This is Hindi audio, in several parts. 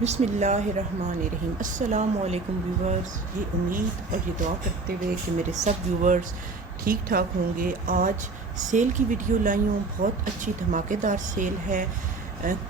बिस्मिल्लाहिर्रहमानिर्रहीम। अस्सलामुअलैकुम व्यूवर्स। ये उम्मीद और ये दुआ करते हुए कि मेरे सब व्यूवर्स ठीक ठाक होंगे। आज सेल की वीडियो लाई हूँ। बहुत अच्छी धमाकेदार सेल है।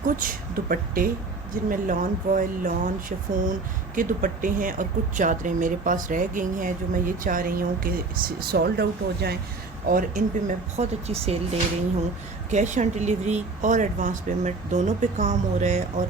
कुछ दुपट्टे जिनमें लॉन वॉयल, लॉन शिफॉन के दुपट्टे हैं और कुछ चादरें मेरे पास रह गई हैं जो मैं ये चाह रही हूँ कि सोल्ड आउट हो जाएं, और इन पे मैं बहुत अच्छी सेल दे रही हूँ। कैश ऑन डिलीवरी और एडवांस पेमेंट दोनों पे काम हो रहा है, और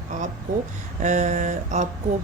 आपको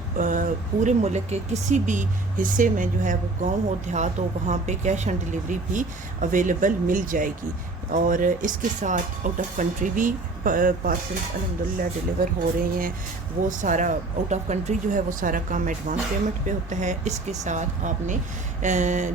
पूरे मुल्क के किसी भी हिस्से में जो है वो गांव हो, देहात हो, वहाँ पे कैश ऑन डिलीवरी भी अवेलेबल मिल जाएगी। और इसके साथ आउट ऑफ कंट्री भी पार्सल अल्हम्दुलिल्लाह डिलीवर हो रहे हैं। वो सारा आउट ऑफ कंट्री जो है वो सारा काम एडवांस पेमेंट पे होता है। इसके साथ आपने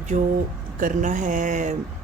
जो करना है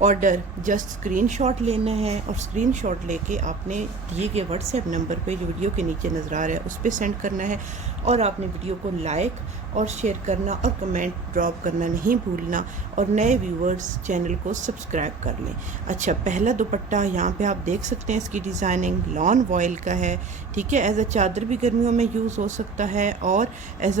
ऑर्डर, जस्ट स्क्रीनशॉट लेना है, और स्क्रीनशॉट लेके आपने दिए गए व्हाट्सएप नंबर पे जो वीडियो के नीचे नज़र आ रहा है उस पर सेंड करना है। और आपने वीडियो को लाइक और शेयर करना और कमेंट ड्रॉप करना नहीं भूलना, और नए व्यूवर्स चैनल को सब्सक्राइब कर लें। अच्छा, पहला दुपट्टा यहाँ पे आप देख सकते हैं। इसकी डिज़ाइनिंग लॉन वॉयल का है, ठीक है। एज अ चादर भी गर्मियों में यूज़ हो सकता है और एज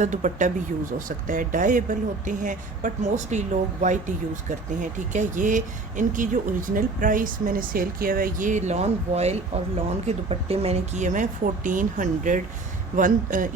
अ दुपट्टा भी यूज़ हो सकता है। डाइएबल होते हैं बट मोस्टली लोग वाइट ही यूज़ करते हैं, ठीक है। ये इनकी जो ओरिजिनल प्राइस मैंने सेल किया हुआ है, ये लॉन वॉयल और लॉन के दुपट्टे मैंने किए हुए हैं 1401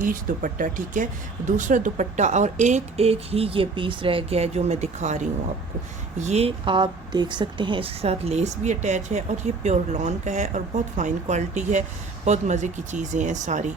ईच दुपट्टा, ठीक है। दूसरा दुपट्टा और एक ही ये पीस रह गया है जो मैं दिखा रही हूँ आपको। ये आप देख सकते हैं, इसके साथ लेस भी अटैच है, और ये प्योर लॉन का है और बहुत फ़ाइन क्वालिटी है। बहुत मज़े की चीज़ें हैं सारी।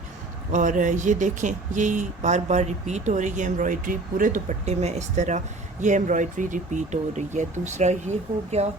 और ये देखें, यही बार बार रिपीट हो रही है एम्ब्रॉयडरी पूरे दुपट्टे में। इस तरह ये एम्ब्रॉयडरी रिपीट हो रही है। दूसरा ये हो गया।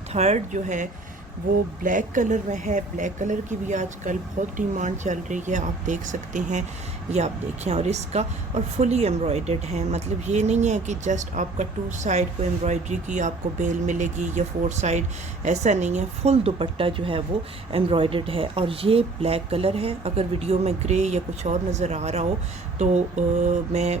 थर्ड जो है वो ब्लैक कलर में है। ब्लैक कलर की भी आजकल बहुत डिमांड चल रही है, आप देख सकते हैं। ये आप देखें, और इसका और फुली एम्ब्रॉयडर्ड है। मतलब ये नहीं है कि जस्ट आपका 2 साइड को एम्ब्रॉयडरी की आपको बेल मिलेगी या 4 साइड, ऐसा नहीं है। फुल दुपट्टा जो है वो एम्ब्रॉयडर्ड है। और ये ब्लैक कलर है। अगर वीडियो में ग्रे या कुछ और नज़र आ रहा हो तो मैं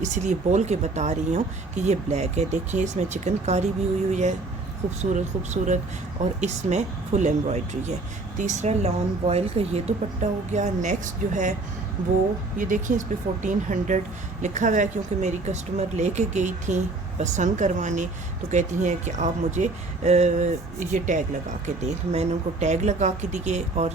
इसीलिए बोल के बता रही हूँ कि ये ब्लैक है। देखिए, इसमें चिकनकारी भी हुई है, खूबसूरत, और इसमें फुल एम्ब्रॉयडरी है। तीसरा लॉन वॉयल का ये दुपट्टा हो गया। नेक्स्ट जो है वो ये देखिए, इस पे 1400 लिखा हुआ है, क्योंकि मेरी कस्टमर लेके गई थी पसंद करवाने, तो कहती हैं कि आप मुझे ये टैग लगा के दें। तो मैंने उनको टैग लगा के दिए। और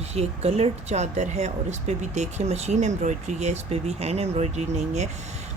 ये कलर्ड चादर है, और इस पर भी देखें मशीन एम्ब्रॉयडरी है, इस पर भी हैंड एम्ब्रॉयडरी नहीं है।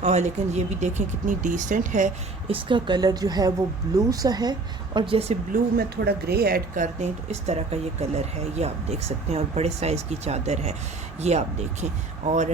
और लेकिन ये भी देखें कितनी डिसेंट है। इसका कलर जो है वो ब्लू सा है, और जैसे ब्लू में थोड़ा ग्रे ऐड कर दें तो इस तरह का ये कलर है। ये आप देख सकते हैं, और बड़े साइज़ की चादर है, ये आप देखें। और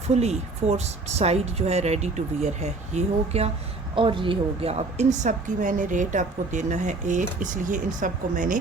फुली 4 साइड जो है रेडी टू वियर है। ये हो गया और ये हो गया। अब इन सब की मैंने रेट आपको देना है एक, इसलिए इन सब को मैंने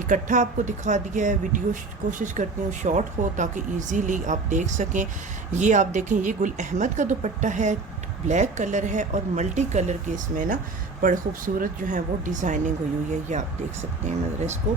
इकट्ठा आपको दिखा दिया है। वीडियो कोशिश करती हूँ शॉर्ट हो ताकि इजीली आप देख सकें। ये आप देखें, ये गुल अहमद का दुपट्टा है, ब्लैक कलर है, और मल्टी कलर के इसमें ना बड़े खूबसूरत जो है वो डिज़ाइनिंग हुई हुई है। ये आप देख सकते हैं। मैं ज़रा इसको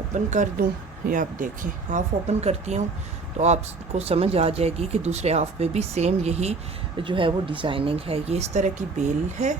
ओपन कर दूँ, ये आप देखें। हाफ़ ओपन करती हूँ तो आपको समझ आ जाएगी कि दूसरे हाफ पे भी सेम यही जो है वो डिज़ाइनिंग है। ये इस तरह की बेल है,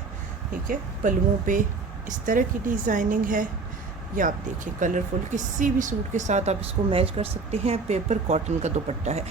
ठीक है। पल्लुओं पे इस तरह की डिज़ाइनिंग है। ये आप देखिए, कलरफुल, किसी भी सूट के साथ आप इसको मैच कर सकते हैं। पेपर कॉटन का दुपट्टा है।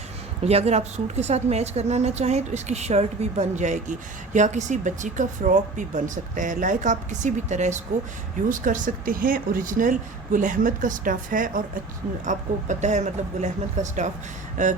या अगर आप सूट के साथ मैच करना ना चाहें तो इसकी शर्ट भी बन जाएगी, या किसी बच्ची का फ्रॉक भी बन सकता है। लाइक आप किसी भी तरह इसको यूज़ कर सकते हैं। ओरिजिनल गुल अहमद का स्टफ़ है, और आपको पता है मतलब गुल अहमद का स्टफ़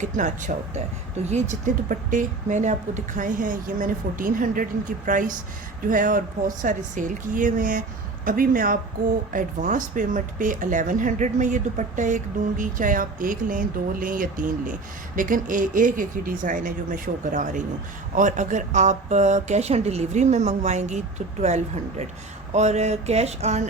कितना अच्छा होता है। तो ये जितने दुपट्टे मैंने आपको दिखाए हैं, ये मैंने 1400 इनकी प्राइस जो है, और बहुत सारे सेल किए हुए हैं। अभी मैं आपको एडवांस पेमेंट पे 1100 में ये दुपट्टा एक दूंगी, चाहे आप एक लें, 2 लें या 3 लें, लेकिन एक ही डिज़ाइन है जो मैं शो करा रही हूँ। और अगर आप कैश ऑन डिलीवरी में मंगवाएंगी तो 1200, और कैश ऑन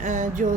जो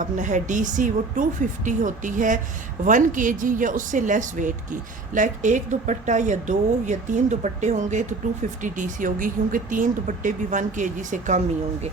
अपना है डीसी वो 250 होती है 1 kg या उससे लेस वेट की। लाइक एक दुपट्टा या 2 या 3 दुपट्टे होंगे तो 250 डीसी होगी, क्योंकि 3 दुपट्टे भी 1 kg से कम ही होंगे,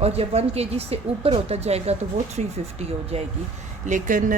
और जब 1 kg से ऊपर होता जाएगा तो वो 350 हो जाएगी। लेकिन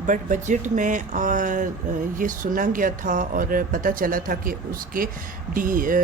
बट बजट में ये सुना गया था और पता चला था कि उसके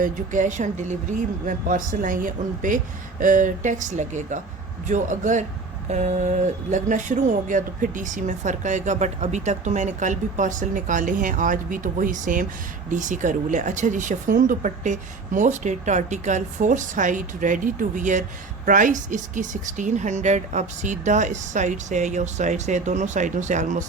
जो कैश ऑन डिलीवरी में पार्सल आएंगे उन पे टैक्स लगेगा, जो अगर लगना शुरू हो गया तो फिर डीसी में फ़र्क आएगा, बट अभी तक तो मैंने कल भी पार्सल निकाले हैं, आज भी तो वही सेम डीसी का रूल है। अच्छा जी, शिफॉन दुपट्टे most rate article 4 side ready to wear, price इसकी 1600। अब सीधा इस साइड से है या उस साइड से है, दोनों साइडों से आलमोस्ट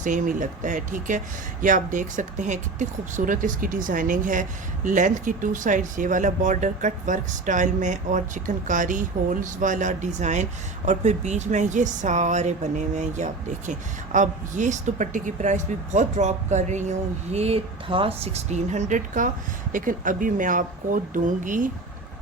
सेम ही लगता है, ठीक है। ये आप देख सकते हैं कितनी खूबसूरत इसकी डिज़ाइनिंग है। लेंथ की 2 साइड्स ये वाला बॉर्डर कट वर्क स्टाइल में और चिकनकारी होल्स वाला डिज़ाइन, और फिर बीच में ये सारे बने हुए हैं, ये आप देखें। अब ये इस दुपट्टे की प्राइस भी बहुत ड्रॉप कर रही हूँ, ये था 1600 का, लेकिन अभी मैं आपको दूंगी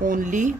ओनली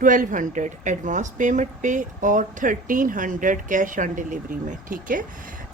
1200 एडवांस पेमेंट पे और 1300 कैश ऑन डिलीवरी में, ठीक है।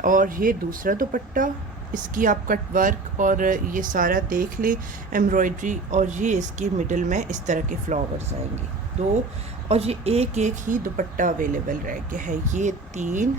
और ये दूसरा दुपट्टा, इसकी आप कट वर्क और ये सारा देख लें एम्ब्रॉयडरी, और ये इसकी मिडल में इस तरह के फ्लावर्स आएंगे 2, और ये एक एक ही दुपट्टा अवेलेबल रह गया है, ये 3,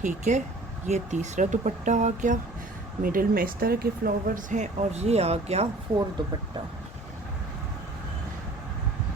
ठीक है। ये तीसरा दुपट्टा आ गया, मिडल में इस तरह के फ्लावर्स हैं, और ये आ गया 4 दुपट्टा,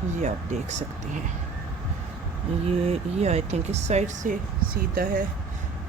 ये आप देख सकते हैं। ये आई थिंक इस साइड से सीधा है,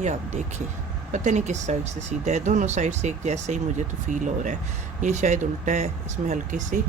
ये आप देखिए, पता नहीं किस साइड से सीधा है, दोनों साइड से एक जैसा ही मुझे तो फील हो रहा है। ये शायद उल्टा है, इसमें हल्के से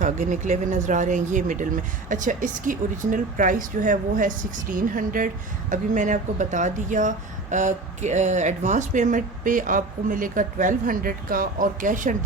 धागे निकले हुए नज़र आ रहे हैं, ये मिडल में। अच्छा, इसकी ओरिजिनल प्राइस जो है वो है 1600। अभी मैंने आपको बता दिया कि एडवांस पेमेंट पे आपको मिलेगा 1200 का, और कैश ऑन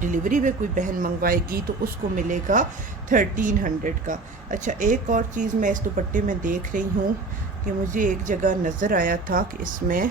डिलीवरी में कोई बहन मंगवाएगी तो उसको मिलेगा 1300 का। अच्छा, एक और चीज़ मैं इस दुपट्टे में देख रही हूँ कि मुझे एक जगह नज़र आया था कि इसमें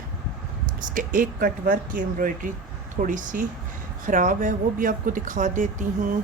इसके एक कट वर्क की एम्ब्रॉयडरी थोड़ी सी ख़राब है, वो भी आपको दिखा देती हूँ।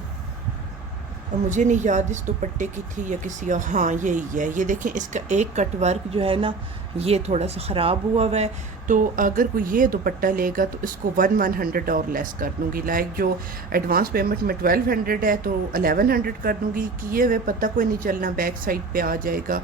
और मुझे नहीं याद इस दुपट्टे की थी या किसी और, हाँ यही है, ये देखें, इसका एक कट वर्क जो है ना ये थोड़ा सा ख़राब हुआ हुआ है, तो अगर कोई ये दुपट्टा लेगा तो इसको 100 और लेस कर दूँगी। लाइक जो एडवांस पेमेंट में 1200 है तो 1100 कर दूँगी, कि ये वे पता कोई नहीं चलना, बैक साइड पे आ जाएगा।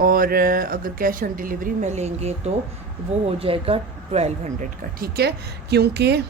और अगर कैश ऑन डिलीवरी में लेंगे तो वो हो जाएगा 1200 का, ठीक है। क्योंकि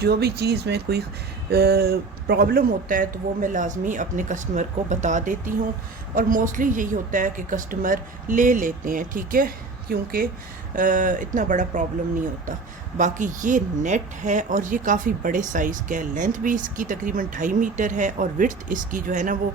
जो भी चीज़ में कोई प्रॉब्लम होता है तो वो मैं लाजमी अपने कस्टमर को बता देती हूँ, और मोस्टली यही होता है कि कस्टमर ले लेते हैं, ठीक है, क्योंकि इतना बड़ा प्रॉब्लम नहीं होता। बाकी ये नेट है और ये काफ़ी बड़े साइज़ का है, लेंथ भी इसकी तकरीबन 2.5 मीटर है और विड्थ इसकी जो है ना वो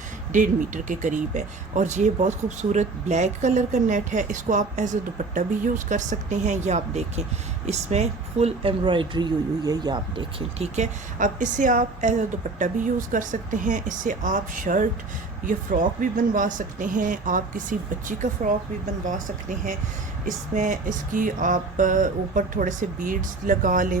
1.5 मीटर के करीब है। और ये बहुत खूबसूरत ब्लैक कलर का नेट है, इसको आप एज ए दुपट्टा भी यूज़ कर सकते हैं। ये आप देखें, इसमें फुल एम्ब्रॉयडरी हुई हुई है, ये आप देखें, ठीक है। अब इससे आप एज ए दुपट्टा भी यूज़ कर सकते हैं, इससे आप शर्ट या फ्रॉक भी बनवा सकते हैं, आप किसी बच्ची का फ्रॉक भी बनवा सकते हैं। इसमें इसकी आप ऊपर थोड़े से बीड्स लगा लें,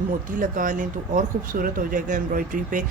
मोती लगा लें तो और ख़ूबसूरत हो जाएगा एम्ब्रॉयडरी पे।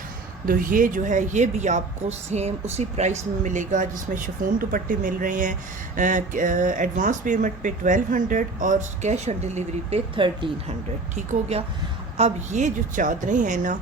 तो ये जो है ये भी आपको सेम उसी प्राइस में मिलेगा जिसमें शिफॉन दुपट्टे मिल रहे हैं। एडवांस पेमेंट पे 1200 और कैश ऑन डिलीवरी पे 1300, ठीक हो गया। अब ये जो चादरें हैं ना,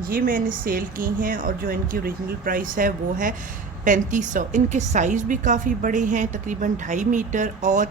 ये मैंने सेल की हैं और जो इनकी ओरिजिनल प्राइस है वो है 3500। इनके साइज़ भी काफ़ी बड़े हैं, तकरीबन 2.5 मीटर, और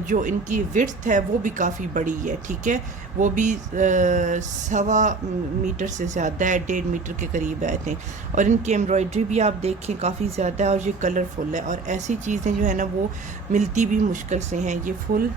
जो इनकी विड्थ है वो भी काफ़ी बड़ी है, ठीक है, वो भी 1.25 मीटर से ज़्यादा है, 1.5 मीटर के करीब है आई थिंक। और इनकी एम्ब्रॉयडरी भी आप देखें काफ़ी ज़्यादा है और ये कलरफुल है, और ऐसी चीज़ें जो है ना वो मिलती भी मुश्किल से हैं। ये फुल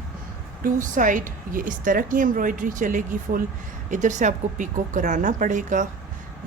2 साइड ये इस तरह की एम्ब्रॉयडरी चलेगी फुल, इधर से आपको पीको कराना पड़ेगा।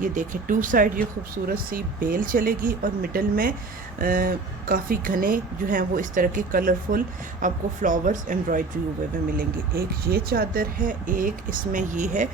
ये देखें 2 साइड ये खूबसूरत सी बेल चलेगी, और मिडल में काफ़ी घने जो हैं वो इस तरह के कलरफुल आपको फ्लावर्स एम्ब्रॉयडरी हुए में मिलेंगे। एक ये चादर है, एक इसमें ये है,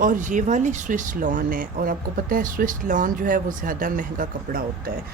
और ये वाली स्विस लॉन है, और आपको पता है स्विस लॉन जो है वो ज़्यादा महंगा कपड़ा होता है।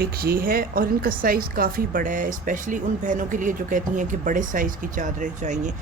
एक ये है, और इनका साइज़ काफ़ी बड़ा है, स्पेशली उन बहनों के लिए जो कहती हैं कि बड़े साइज़ की चादरें चाहिए।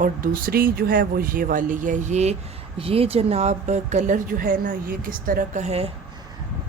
और दूसरी जो है वो ये वाली है, ये जनाब कलर जो है ना ये किस तरह का है,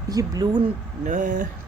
ये ब्लू,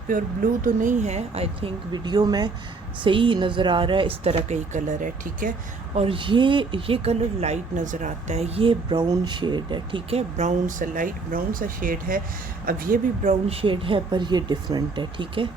प्योर ब्लू तो नहीं है आई थिंक, वीडियो में सही नज़र आ रहा है, इस तरह का ही कलर है, ठीक है। और ये कलर लाइट नज़र आता है, ये ब्राउन शेड है, ठीक है, ब्राउन सा लाइट ब्राउन सा शेड है। अब ये भी ब्राउन शेड है पर ये डिफरेंट है, ठीक है।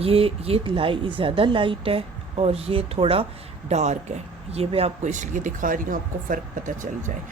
ये लाइट ज़्यादा लाइट है और ये थोड़ा डार्क है, ये मैं आपको इसलिए दिखा रही हूँ आपको फ़र्क पता चल जाए।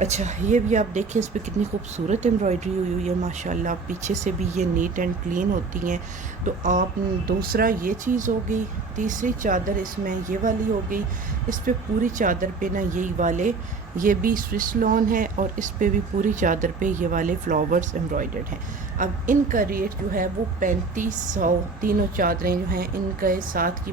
अच्छा, ये भी आप देखिए इस पर कितनी खूबसूरत एम्ब्रॉयडरी हुई हुई है माशाल्लाह, पीछे से भी ये नीट एंड क्लीन होती हैं। तो आप दूसरा ये चीज़ हो गई। तीसरी चादर इसमें ये वाली हो गई। इस पे पूरी चादर पे ना यही वाले, ये भी स्विस लॉन है और इस पे भी पूरी चादर पे ये वाले फ्लावर्स एम्ब्रॉयडर्ड हैं। अब इनका रेट जो है वो 3500, तीनों चादरें जो हैं इनके साथ की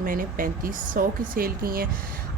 मैंने 3500 की सेल की हैं।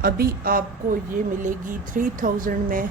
अभी आपको ये मिलेगी 3000 में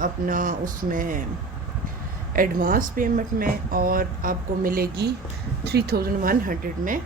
अपना उसमें एडवांस पेमेंट में, और आपको मिलेगी 3100 में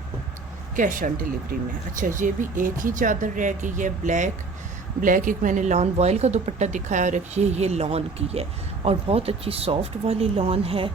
कैश ऑन डिलीवरी में। अच्छा, ये भी एक ही चादर रह गई है ब्लैक एक मैंने लॉन वॉयल का दुपट्टा दिखाया और एक ये लॉन की है, और बहुत अच्छी सॉफ्ट वाली लॉन है।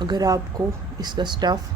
अगर आपको इसका स्टफ़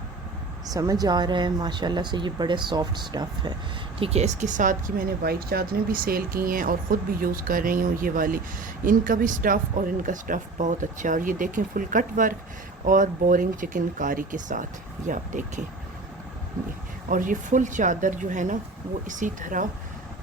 समझ आ रहा है, माशाल्लाह से ये बड़े सॉफ्ट स्टफ़ है, ठीक है। इसके साथ की मैंने वाइट चादरें भी सेल की हैं और ख़ुद भी यूज़ कर रही हूँ ये वाली। इनका भी स्टफ़ और इनका स्टफ़ बहुत अच्छा है। और ये देखें फुल कट वर्क और बोरिंग चिकनकारी के साथ, ये आप देखें ये। और ये फुल चादर जो है ना वो इसी तरह,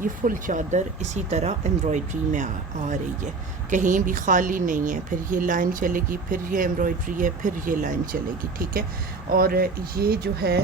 ये फुल चादर इसी तरह एम्ब्रॉयड्री में आ रही है, कहीं भी खाली नहीं है। फिर ये लाइन चलेगी, फिर ये एम्ब्रॉयड्री है, फिर ये लाइन चलेगी, ठीक है। और ये जो है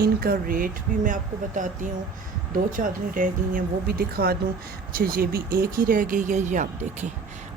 इनका रेट भी मैं आपको बताती हूँ। 2 चादरें रह गई हैं, वो भी दिखा दूँ। अच्छा, ये भी एक ही रह गई है, ये आप देखें।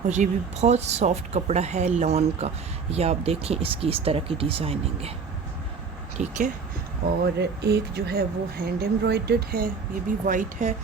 और ये भी बहुत सॉफ्ट कपड़ा है लॉन का, ये आप देखें, इसकी इस तरह की डिज़ाइनिंग है, ठीक है। और एक जो है वो हैंड एम्ब्रॉयडर्ड है, ये भी वाइट है।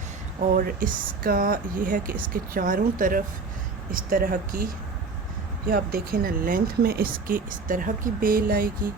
और इसका ये है कि इसके चारों तरफ इस तरह की, ये आप देखें ना, लेंथ में इसके इस तरह की बेल आएगी,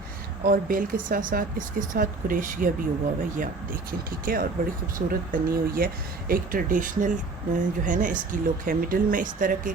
और बेल के साथ साथ इसके साथ कुरेशिया भी हुआ हुआ है, ये आप देखें, ठीक है। और बड़ी खूबसूरत बनी हुई है। एक ट्रेडिशनल जो है ना इसकी लुक है। मिडल में इस तरह के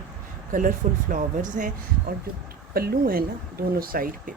कलरफुल फ्लावर्स हैं, और जो पल्लू है ना दोनों साइड पे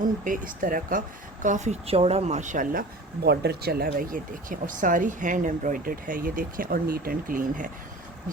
उन पे इस तरह का काफ़ी चौड़ा माशाल्लाह बॉर्डर चला हुआ है, ये देखें। और सारी हैंड एम्ब्रॉयडर्ड है, ये देखें, और नीट एंड क्लीन है।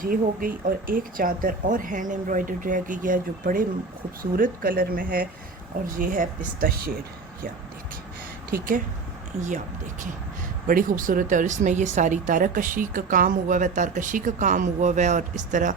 ये हो गई। और एक चादर और हैंड एम्ब्रॉयडर्ड रह गई है जो बड़े खूबसूरत कलर में है, और ये है पिस्ता शेड, ये आप देखें, ठीक है। ये आप देखें, बड़ी खूबसूरत है। और इसमें ये सारी तारकशी का काम हुआ हुआ है, तारकशी का काम हुआ हुआ है, और इस तरह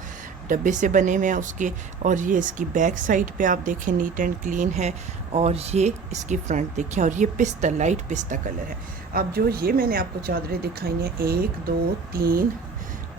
डब्बे से बने हुए हैं उसके। और ये इसकी बैक साइड पे आप देखें नीट एंड क्लीन है, और ये इसकी फ्रंट देखें। और ये पिस्ता, लाइट पिस्ता कलर है। अब जो ये मैंने आपको चादरें दिखाई हैं 1 2 3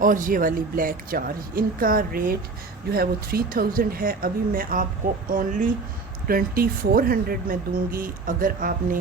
और ये वाली ब्लैक 4, इनका रेट जो है वो 3000 है। अभी मैं आपको ओनली 2400 में दूंगी अगर आपने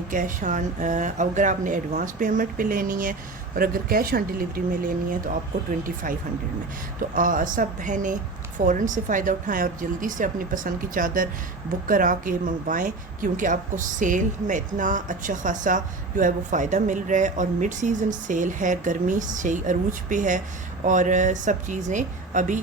अगर आपने एडवांस पेमेंट पे लेनी है, और अगर कैश ऑन डिलीवरी में लेनी है तो आपको 2500 में। तो सब बहनें फ़ौरन से फ़ायदा उठाएं और जल्दी से अपनी पसंद की चादर बुक करा के मंगवाएं, क्योंकि आपको सेल में इतना अच्छा खासा जो है वो फ़ायदा मिल रहा है। और मिड सीज़न सेल है, गर्मी सही अरूज पे है, और सब चीज़ें अभी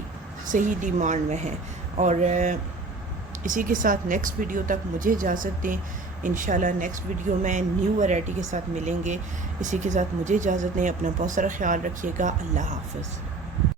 सही डिमांड में हैं। और इसी के साथ नेक्स्ट वीडियो तक मुझे इजाज़त दें। इंशाल्लाह नेक्स्ट वीडियो में न्यू वैरायटी के साथ मिलेंगे। इसी के साथ मुझे इजाज़त दें। अपना बहुत सारा ख्याल रखिएगा। अल्लाह हाफ़िज़।